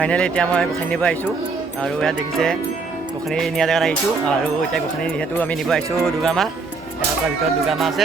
ফাইনেলি এতিয়া মই গোসাঁনী নিব আহিছোঁ আৰু ইয়াত দেখিছে গোসাঁনী নিয়া জেগাত আহিছোঁ আৰু এতিয়া গোসাঁনী যিহেতু আমি নিব আহিছোঁ দুৰ্গা মা তাৰ ভিতৰত দুৰ্গা মা আছে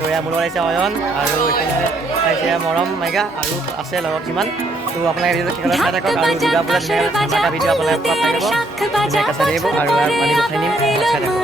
তো ইয়াৰ মোৰ লগত আহিছে অয়ন আৰু এইফালে আহিছে মৰম মাইকা আৰু আছে লগত কিমান তো আপোনালোকে ভিডিঅ'টো শেষলৈ চাই থাকক আৰু দুৰ্গা পূজা ধুনীয়া ভিডিঅ' আপোনালোকে পোৱা পাই যাব ধুনীয়াকৈ চাই থাকিব আৰু আমি গোসাঁনী নিম চাই থাকক।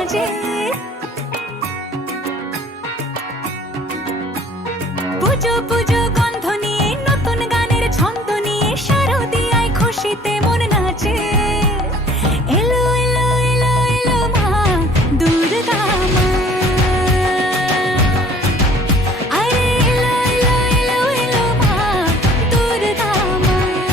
পুজো পুজো গন্ধ নিয়ে নতুন গানের ছন্দ নিয়ে শারদিয়ায় খুশিতে